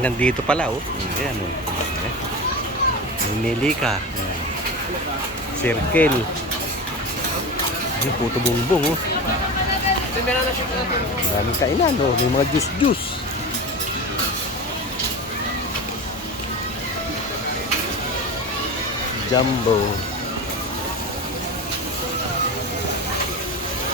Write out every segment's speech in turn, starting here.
kainan dito pala, oh. Ayan, oh. May Nilika. Circle. Ayan, puto bumbong, oh. Maraming kainan, oh. May mga juice. Jumbo.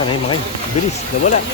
Sana yung mga yun? Bilis, nawala.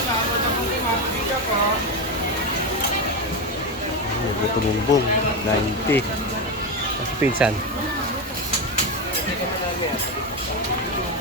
Puto bumbong, 90. Mas pinsan.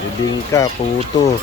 Bibingka, puto.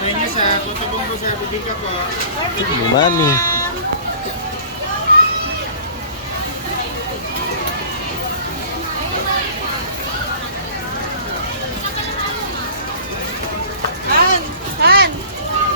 Pwede sa puto bumbong sa bibingka po. Umami.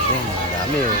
Ayan, marami, oh.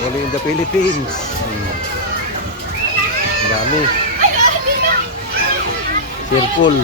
Only in the Philippines. Marami. Circle.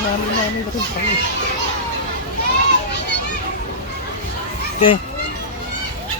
Marami na rin pang. Okay.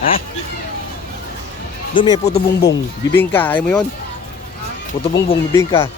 Ha? Doon may puto bumbong. Bibingka. Ayaw mo yun? Puto bumbong, bibingka.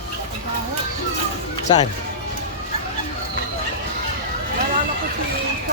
Saan?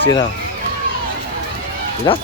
Sino? Sino?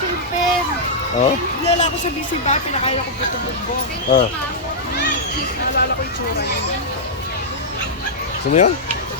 Silpen. Oo? Nalala ko sa BC ba, pinakain ako puto bumbong. Oo. Naalala ko yung tsura niya. Gusto mo yun?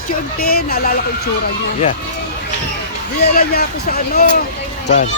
Silpen, naalala ko yung tsura niya. Yeah. Dinala niya ako sa Saan?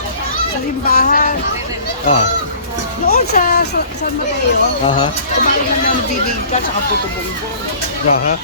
sa simbahan. Ah. Doon sa San Mateo, Aha. kumain na ng bibingka sa puto bumbong. Aha.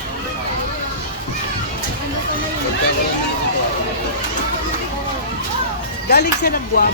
Galing siya ng Guam.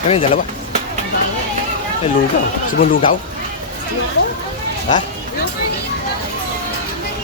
Kami yung dalawa. Ay, lugaw. Gusto mo lugaw? Ha?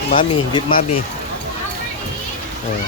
Mami, beef mami. Oh.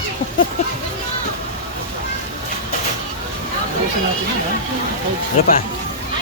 Ano pa?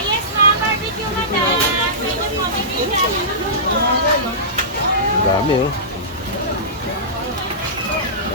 Yes, ma'am. Barbecue, madam. Ang dami, oh.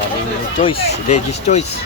Daming choice. Veggies choice.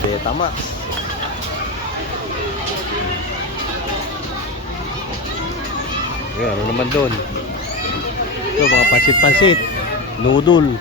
Betamax. Ayan, ano naman doon? Ito, mga pansit-pansit. Noodle.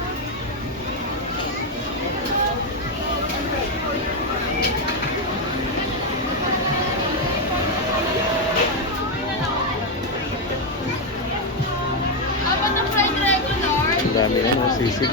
Apa na fried regular? Ang dami, ano, sisig.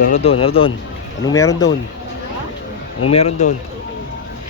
Ano doon? Anong meron doon? Anong meron doon?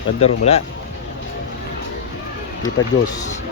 Bandar, wala. Tita Diyos.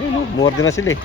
Ayun, morde na sila eh.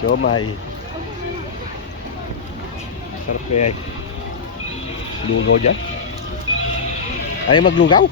Siomay. Sarap kaya eh. Lugaw dyan. Ayaw maglugaw?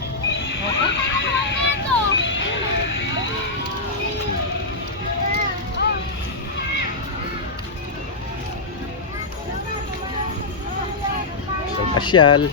Pasyal.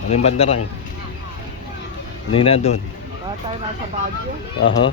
Ano yung bandarang? Ano yung nandun? Tayo nasa Baguio. Aha.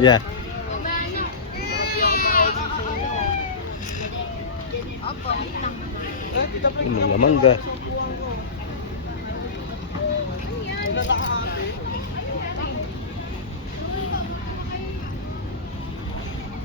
Yeah. Mga mangga.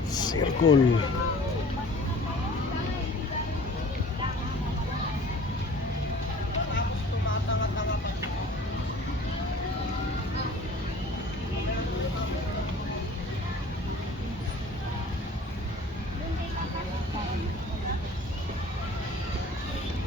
Circle.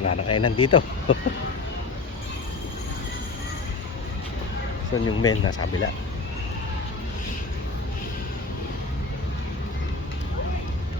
Wala na kainan dito. Saan yung men? Nasa kabila.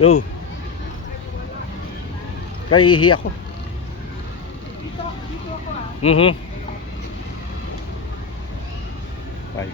Yo! Kaya ihi ako. Dito ako ah. Bye.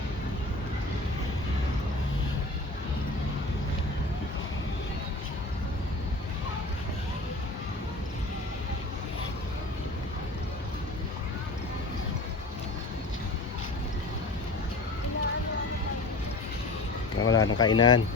Wala nang kainan.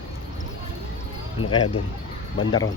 Ano kaya doon? Banda ron.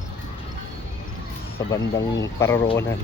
Sa bandang paroroonan.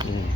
Hmm.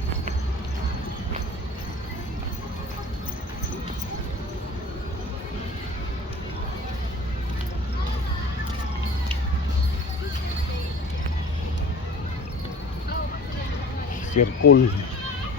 Circle.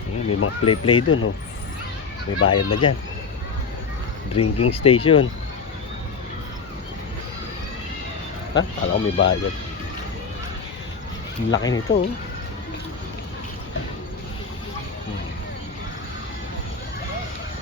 Ayan, may mga play doon, oh. May bayad na dyan. Drinking station. Ha? Kala ko may bayad. Ang laki nito, oh.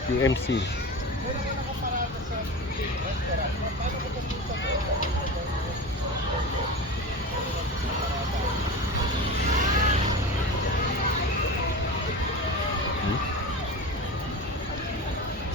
PMC.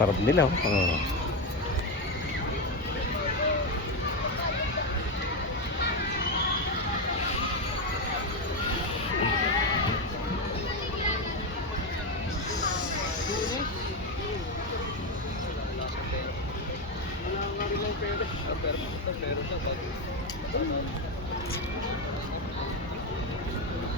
Sarap nila, oh.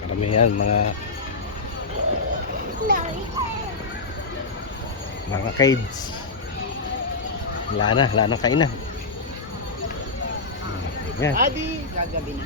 Karamihan mga kids. Wala nang kainan. Yan. Adi, gagabi na.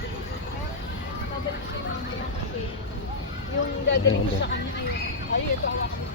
Yung dadalhin ko sa kanya ayun. Ay, ito hawakan mo.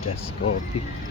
Just Coffee.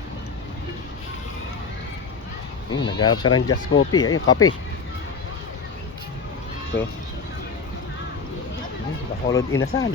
Naghanap siya ng Just Coffee. Ayun, kape. Ito. Bacolod inasal.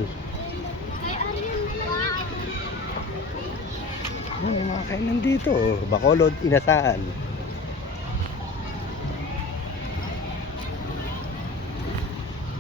May mga kainan dito. Bacolod inasal.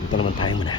Dito naman tayo muna.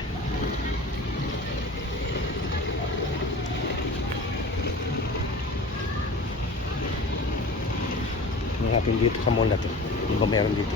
Natin dito sa mall na to. Ano ba meron dito?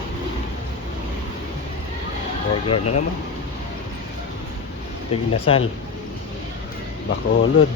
Burger na naman. Ito yung inasal. Bacolod.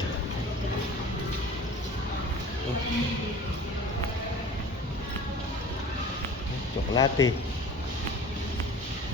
Tsokolate.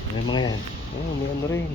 Ano yung mga yan? Oh, may ano rin.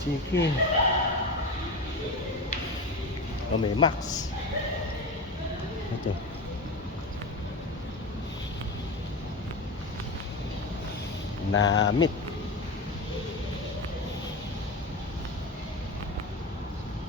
Chicken. Oh, may Max. Ito. Namit.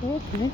Okay.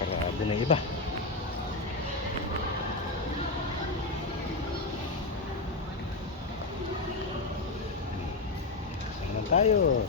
Sarado na iba. Saan tayo?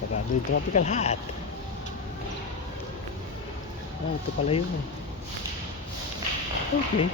Sarado yung Tropical Hut. Oh, ito pala yun. Okay.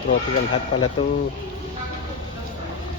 Tropical Hut pala to.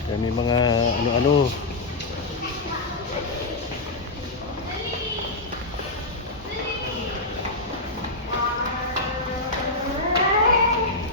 Kaya may mga ano-ano.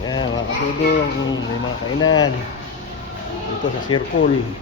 Yan, mga katulong. May mga kainan. Dito sa Circle. Ito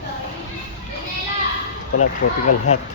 pala Tropical Hut.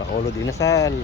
Bacolod inasal.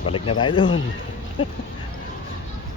Balik na tayo doon.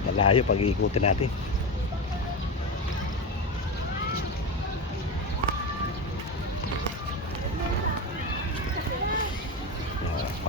Malayo pag-iikutin natin.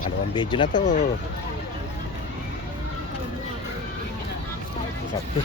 Pangalawang video na to. Sakto.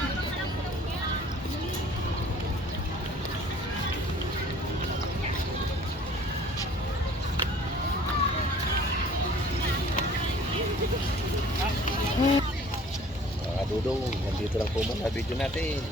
Mga dudong, nandito lang po muna video natin.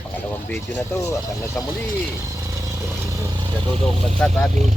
Pangalawang video na to at hanggang sa muli. Sa dudong nagsasabi,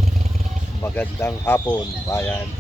magandang hapon, bayan.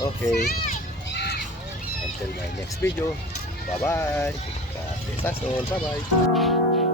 Okay. Until my next video. Bye-bye. God bless us all. Bye-bye.